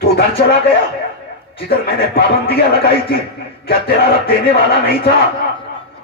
تو ادھر چلا گیا جدھر میں نے پابندیاں لگائی تھی. کیا تیرا رب دینے والا نہیں تھا؟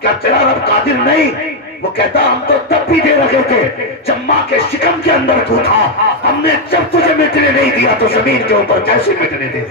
کیا تیرا رب قادر نہیں؟ وہ کہتا ہم تو تب بھی دے رہے تھے جب ماں کے شکم کے اندر تو تھا. ہم نے جب تجھے مٹنے نہیں دیا تو زمین کے اوپر کیسے مٹنے دے؟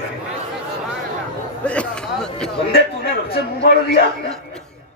بندے تو نے رب سے منہ موڑ لیا.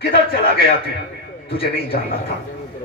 کدھر چلا گیا تو تجھے نہیں جاننا تھا.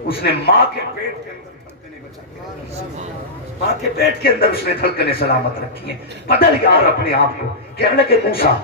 اس نے ماں کے پیٹ کے اندر دھڑکنیں بچا، ماں کے پیٹ کے اندر اس نے دھڑکنیں سلامت رکھی ہیں. بدل یار اپنے آپ کو. کہنے لگے موسیٰ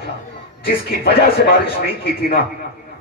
جس کی وجہ سے بارش نہیں کی تھی نا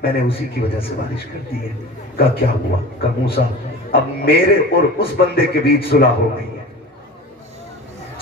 میں نے اسی کی وجہ سے بارش کر دی ہے. کہا کیا ہوا؟ کہا موسیٰ اب میرے اور اس بندے کے بیچ صلح ہو گئی ہے.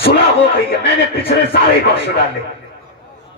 صلح ہو گئی ہے. میں نے پچھلے سارے بخش ڈالے،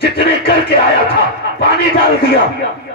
جتنے کر کے آیا تھا پانی ڈال دیا.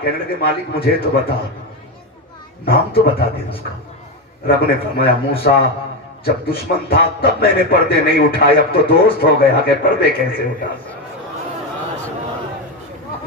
کہنے لگے مالک مجھے تو بتا، نام تو بتا دے اس کا. رب نے فرمایا موسیٰ جب دشمن تھا تب میں نے پردے نہیں اٹھائے، اب تو دوست ہو گیا کہ پردے کیسے اٹھا.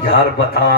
یار بتا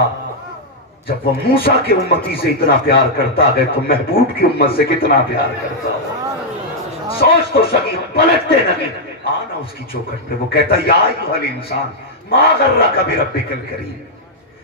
جب وہ موسیٰ کی امتی سے اتنا پیار کرتا ہے تو محبوب کی امت سے کتنا پیار کرتا ہے. سوچ تو سکی، پلٹتے نہیں. آنا اس کی چوکھٹ پہ. وہ کہتا یا ایھا الانسان ما غرک بربک الکریم.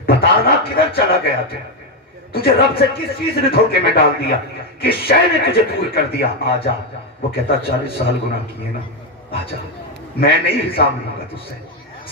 بتانا کدھر چلا گیا تجھے رب سے کس چیز نے دھوکے میں ڈال دیا، کس شے نے تجھے دور کر دیا. آ جا. وہ کہتا 40 سال گناہ کیے نا، آ جا میں نہیں حساب لوں گا تجھ سے.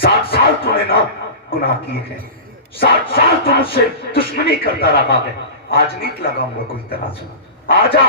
60 سال تو نے نا گناہ کیے ہیں، 60 سال تو مجھ سے دشمنی کرتا رہا ہے. آج نہیں لگاؤں گا کوئی ترازو. آ جا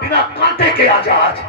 بنا کانٹے کے، آ جا آج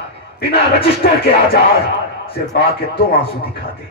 بنا رجسٹر کے، آ جا آج. صرف آ کے 2 آنسو دکھا دے،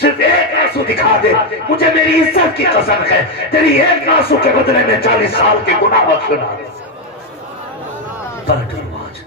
صرف 1 آنسو دکھا دے. مجھے میری عزت کی قسم ہے تیری 1 آنسو کے بدلے میں 40 سال کے گناہ بخشنا. پلٹ لو آج،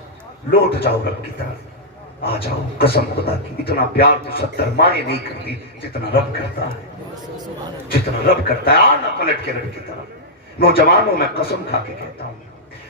لوٹ جاؤ رب کی طرف. آ جاؤ. قسم خدا کی اتنا پیار تو 70 مائیں نہیں کرتی جتنا رب کرتا ہے، جتنا رب کرتا ہے. آنا پلٹ کے رب کی طرف. نوجوانوں میں قسم کھا کے کہتا ہوں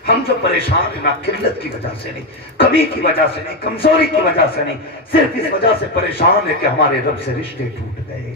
ہم جو پریشان ہیں نہ قلت کی وجہ سے نہیں، کمی کی وجہ سے نہیں، کمزوری کی وجہ سے نہیں، صرف اس وجہ سے پریشان ہے کہ ہمارے رب سے رشتے ٹوٹ گئے.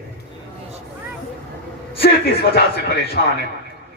صرف اس وجہ سے پریشان ہے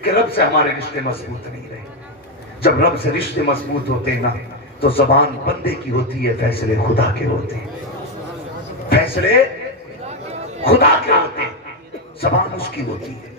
کہ رب سے ہمارے رشتے مضبوط نہیں رہے. جب رب سے رشتے مضبوط ہوتے ہیں نا تو زبان بندے کی ہوتی ہے، فیصلے خدا کے ہوتے ہیں. فیصلے خدا کے ہوتے ہیں، زبان اس کی ہوتی ہے،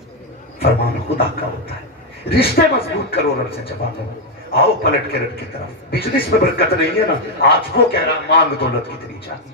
فرمان خدا کا ہوتا ہے. رشتے مضبوط کرو رب سے. جوانوں آؤ پلٹ کے رب کی طرف. بزنس میں برکت نہیں ہے نا، آج وہ کہہ رہا مانگ دولت کتنی چاہیے،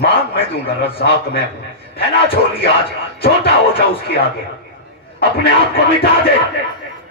مانگ میں دوں گا، رزاق میں ہوں. پھیلا چھوڑی آج، چھوٹا ہو جا اس کے آگے، اپنے آپ کو مٹا دے،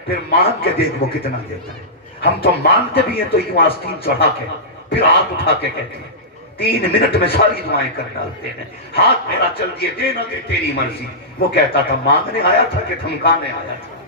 پھر مانگ کے دیکھ وہ کتنا دیتا ہے. ہم تو مانگتے بھی ہیں تو یوں آستین چڑھا کے پھر ہاتھ اٹھا کے کہتے ہیں 3 منٹ میں ساری دعائیں کر ڈالتے ہیں. ہاتھ میرا چل دیے، دے نہ دے تیری مرضی. وہ کہتا تھا مانگنے آیا تھا کہ دھمکانے آیا تھا.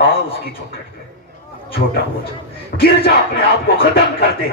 آ اس کی چوکھٹ پہ، چھوٹا ہو جا، گر جا، اپنے آپ کو ختم کر دے.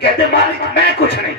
کہتے مالک میں کچھ نہیں،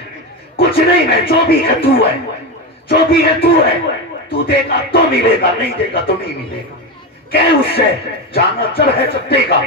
کچھ نہیں، میں جو بھی ہے تو ہے، جو بھی ہے تو ہے. تو دے گا تو ملے گا، نہیں دے گا تو نہیں ملے گا. کہ اس سے جانا چل ہے جب دے گا.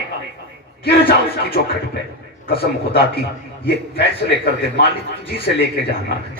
گر جا اس کی چوکھٹ پہ. قسم خدا کی یہ فیصلے کر دے مالک تجھی سے لے کے جانا ہے،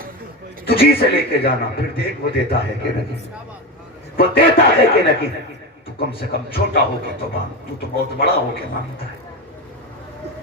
تجھی سے لے کے جانا. پھر دیکھ وہ دیتا ہے کہ نہیں، وہ دیتا ہے کہ نہیں. تو کم سے کم چھوٹا ہو کے تو مانگ. تو بہت بڑا ہو کے مانگتا ہے.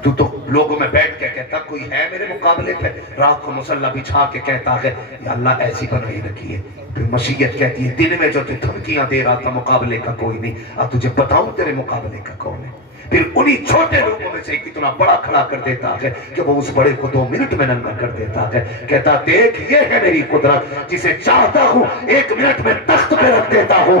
تو لوگوں میں بیٹھ کے کہتا کوئی ہے میرے مقابلے پہ. رات کو مصلی بچھا کے کہتا ہے یا اللہ ایسی بنائی رکھی ہے. پھر مشیت کہتی ہے دن میں جو تو دھمکیاں دے رہا تھا مقابلے کا کوئی نہیں، اب تجھے بتاؤں تیرے مقابلے کا کون ہے. پھر انہی چھوٹے لوگوں میں سے ایک اتنا بڑا کھڑا کر دیتا ہے کہ وہ اس بڑے کو 2 منٹ میں ننگا کر دیتا ہے. کہتا دیکھ یہ ہے میری قدرت، جسے چاہتا ہوں 1 منٹ میں تخت پہ رکھ دیتا ہوں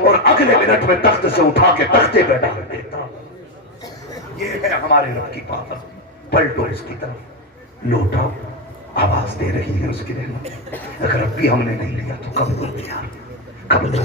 اور اگلے منٹ میں تخت سے اٹھا کے تختے پہ ڈال دیتا ہوں. یہ ہے ہمارے رب کی پاور. پلٹو اس کی طرف، لوٹاؤ. آواز دے رہی ہے اس کی رحمت. اگر اب بھی ہم نے نہیں لیا تو کب لو پیار، کب لو.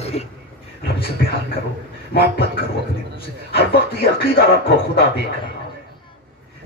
رب سے پیار کرو، محبت کرو اپنے رب سے. ہر وقت یہ عقیدہ رکھو خدا دیکھ رہا ہے.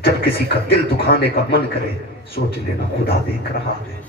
جب کسی کا دل دکھانے کا من کرے سوچ لینا خدا دیکھ رہا ہے.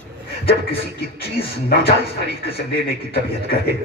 جب کسی کی چیز ناجائز طریقے سے لینے کی طبیعت کرے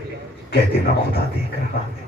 کہہ دینا خدا دیکھ رہا ہے.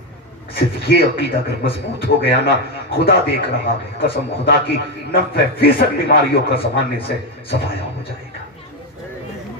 صرف یہ عقیدہ اگر مضبوط ہو گیا نا خدا دیکھ رہا ہے، قسم خدا کی 90% بیماریوں کا زمانے سے صفایا ہو جائے گا.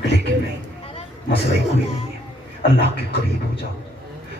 لیکن نہیں، مسئلہ ہی کوئی نہیں ہے. اللہ کے قریب ہو جاؤ.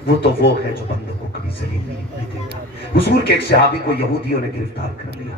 وہ تو وہ ہے جو بندوں کو کبھی ذلیل نہیں ہونے دیتا. حضور کے ایک صحابی کو یہودیوں نے گرفتار کر لیا،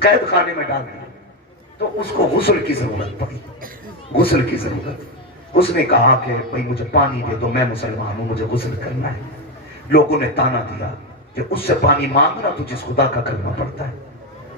قید خانے میں ڈال دیا. تو اس کو غسل کی ضرورت پڑی، غسل کی ضرورت. اس نے کہا کہ بھئی مجھے پانی دے دو، میں مسلمان ہوں، مجھے غسل کرنا ہے۔ لوگوں نے تانا دیا کہ اس سے پانی مانگنا تو جس خدا کا کلمہ پڑتا ہے،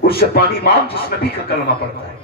اس سے پانی مانگ جس نبی کا کلمہ پڑتا ہے۔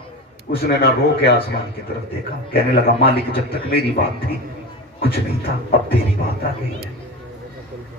اس نے نہ رو کے آسمان کی طرف دیکھا، کہنے لگا مالک جب تک میری بات تھی کچھ نہیں تھا، اب تیری بات آ گئی ہے،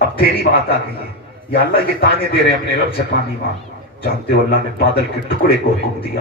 اب تیری بات آ گئی ہے۔ یا اللہ یہ تانے دے رہے اپنے رب سے پانی مانگ۔ جانتے ہو اللہ نے بادل کے ٹکڑے کو حکم دیا،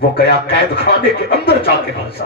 وہ گیا قید خانے کے اندر جا کے برسا،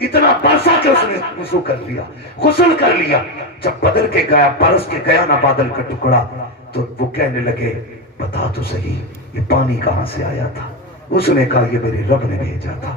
اتنا برسا کہ اس نے وضو کر لیا، غسل کر لیا۔ جب بدل کے گیا، برس کے گیا نا بادل کا ٹکڑا، تو وہ کہنے لگے بتا تو صحیح یہ پانی کہاں سے آیا تھا؟ اس نے کہا یہ میرے رب نے بھیجا تھا،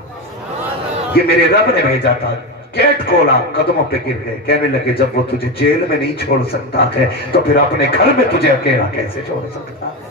یہ میرے رب نے بھیجا تھا۔ گیٹ کھولا، قدموں پہ گر گئے، کہنے لگے جب وہ تجھے جیل میں نہیں چھوڑ سکتا ہے تو پھر اپنے گھر میں تجھے اکیلا کیسے چھوڑ سکتا ہے؟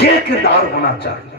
یہ کردار ہونا چاہیے،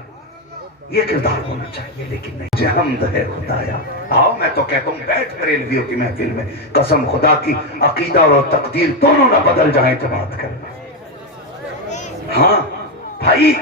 یہ کردار ہونا چاہیے، لیکن نہیں۔ مجھے حمد ہے خدایا۔ آؤ میں تو کہتا ہوں بیٹھ بریلویوں کی محفل میں، قسم خدا کی عقیدہ اور تقدیر دونوں نہ بدل جائیں تو بات کرنا۔ ہاں بھائی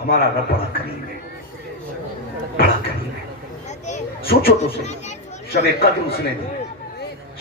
ہمارا رب بڑا کریم ہے، بڑا کریم ہے۔ سوچو تو صحیح، شب قدر اس نے دی،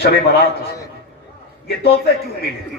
شب برات اس نے دی، یہ تحفے کیوں ملے؟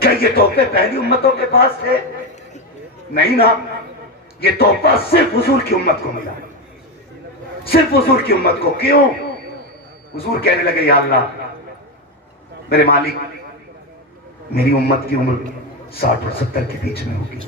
کیا یہ تحفے پہلی امتوں کے پاس تھے؟ نہیں نا، یہ تحفہ صرف حضور کی امت کو ملا، صرف حضور کی امت کو۔ کیوں؟ حضور کہنے لگے یا اللہ میرے مالک میری امت کی عمر 60 اور 70 کے بیچ میں ہوگی،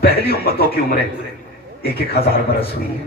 پہلی امتوں کی عمریں 1000 برس ہوئی ہیں۔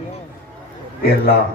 اے اللہ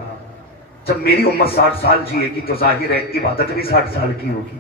جب میری امت 60 سال جیے گی تو ظاہر ہے عبادت بھی 60 سال کی ہوگی۔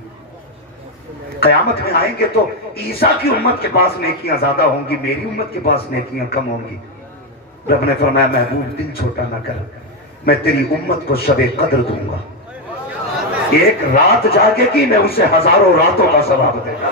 قیامت میں آئیں گے تو عیسیٰ کی امت کے پاس نیکیاں زیادہ ہوں گی، میری امت کے پاس نیکیاں کم ہوں گی۔ رب نے فرمایا محبوب دل چھوٹا نہ کر، میں تیری امت کو شب قدر دوں گا، ایک رات جاگے گی میں اسے ہزاروں راتوں کا ثواب دے گا۔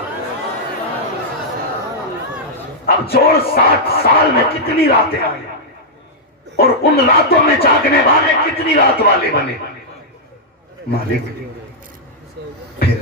اب جوڑ 60 سال میں کتنی راتیں آئیں اور ان راتوں میں جاگنے والے کتنی رات والے بنے؟ مالک پھر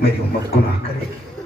میری امت گناہ کرے گی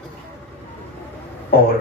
اور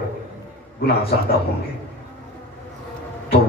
گناہ زیادہ ہوں گے تو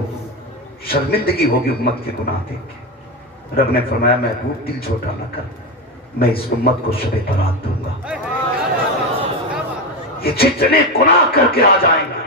شرمندگی ہوگی امت کے گناہ دیکھ کے۔ رب نے فرمایا محبوب دل چھوٹا نہ کر، میں اس امت کو شب برات دوں گا، یہ جتنے گناہ کر کے آ جائیں گے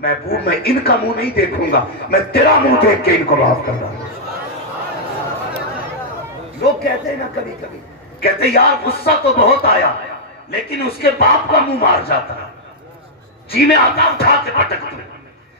محبوب میں ان کا منہ نہیں دیکھوں گا، میں تیرا منہ دیکھ کے ان کو معاف کر رہا ہوں۔ لوگ کہتے ہیں نا کبھی کبھی، کہتے ہیں یار غصہ تو بہت آیا لیکن اس کے باپ کا منہ مار جاتا ہے، جی میں آتا اٹھا کے پٹک دوں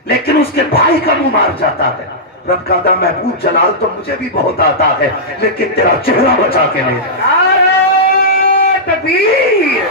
لیکن اس کے بھائی کا منہ مار جاتا ہے۔ رب کہتا محبوب جلال تو مجھے بھی بہت آتا ہے لیکن تیرا چہرہ بچا کے نہیں۔ نعرہ تکبیر،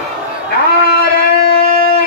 نعرہ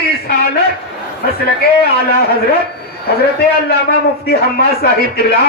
رسالت، مسلک اعلیٰ حضرت علامہ مفتی حماد صاحب قبلہ،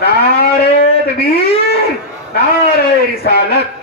نعرہ تکبیر، نعرہ رسالت۔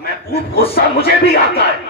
محبوب غصہ مجھے بھی آتا ہے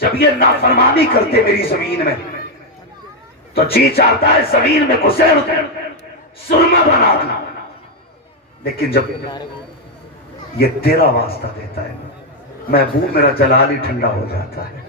جب یہ نافرمانی کرتے میری زمین میں تو جی چاہتا ہے زمین میں گھسیڑ دوں، سرما بنا دوں، لیکن جب یہ تیرا واسطہ دیتا ہے محبوب میرا جلال ہی ٹھنڈا ہو جاتا ہے،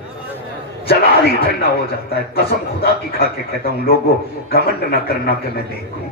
جلال ہی ٹھنڈا ہو جاتا ہے۔ قسم خدا کی کھا کے کہتا ہوں لوگوں گھمنڈ نہ کرنا کہ میں دیکھوں،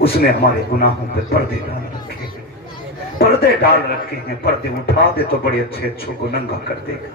اس نے ہمارے گناہوں پہ پردے ڈال رکھے ہیں، پردے ڈال رکھے ہیں، پردے اٹھا دے تو بڑے اچھے اچھوں کو ننگا کر دے گا۔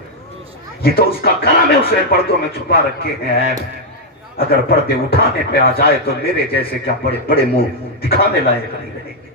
یہ تو اس کا کرم ہے، اس نے پردوں میں چھپا رکھے ہیں عیب، اگر پردے اٹھانے پہ آ جائے تو میرے جیسے کیا بڑے بڑے منہ دکھانے لائق نہیں رہے گے۔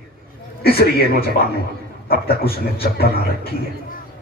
اس لیے نوجوانوں اب تک اس نے جب بنا رکھی ہے،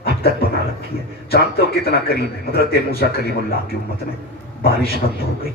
اب تک بنا رکھی ہے۔ جانتے ہو کتنا قریب ہے؟ حضرت موسیٰ کلیم اللہ کی امت میں بارش بند ہو گئی،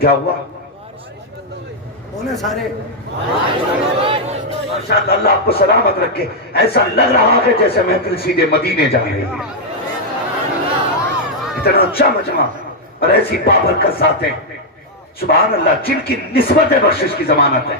کیا ہوا؟ بولے سارے ماشاءاللہ، اللہ آپ کو سلامت رکھے۔ ایسا لگ رہا ہے جیسے محفل سیدھے مدینے جا رہی ہے، اتنا اچھا مجمع اور ایسی بابرکت ذاتیں سبحان اللہ جن کی نسبت بخشش کی ضمانت ہے۔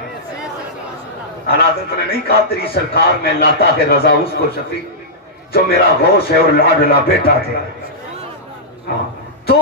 اعلیٰ حضرت نے نہیں کہا تیری سرکار میں لاتا ہے رضا اس کو شفیع جو میرا غوث ہے اور لاڈلا بیٹا تھا۔ ہاں تو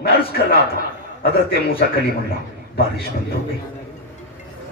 میں عرض کر رہا تھا حضرت موسیٰ کلیم اللہ بارش بند ہو گئی،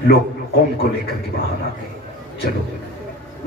لوگ قوم کو لے کر کے باہر آ گئے، چلو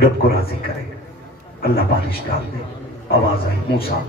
رب کو راضی کرے، اللہ بارش ڈال دے۔ آواز آئی موسیٰ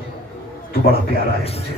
تو بڑا پیارا ہے مجھے،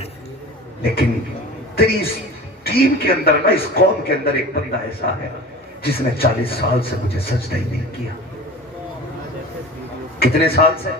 لیکن تیری اس ٹیم کے اندر نا، اس قوم کے اندر ایک بندہ ایسا ہے جس نے 40 سال سے مجھے سجدہ ہی نہیں کیا، کتنے سال سے؟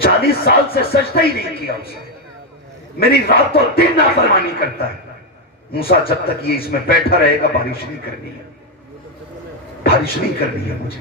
40 سال سے سجدہ ہی نہیں کیا اسے. میری رات و دن نافرمانی کرتا ہے. موسیٰ جب تک یہ اس میں بیٹھا رہے گا بارش نہیں کرنی ہے, بارش نہیں کرنی ہے مجھے.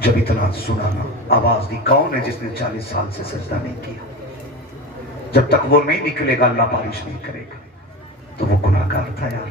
جب اتنا سنا نا, آواز دی, کون ہے جس نے 40 سال سے سجدہ نہیں کیا؟ جب تک وہ نہیں نکلے گا اللہ بارش نہیں کرے گا. تو وہ گناہگار تھا یار.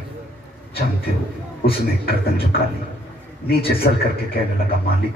جانتے ہو اس نے گردن جھکا لی, نیچے سر کر کے کہنے لگا, مالک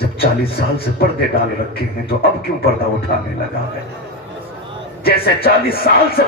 جب 40 سال سے پردے ڈال رکھے ہیں تو اب کیوں پردہ اٹھانے لگا ہے؟ جیسے 40 سال سے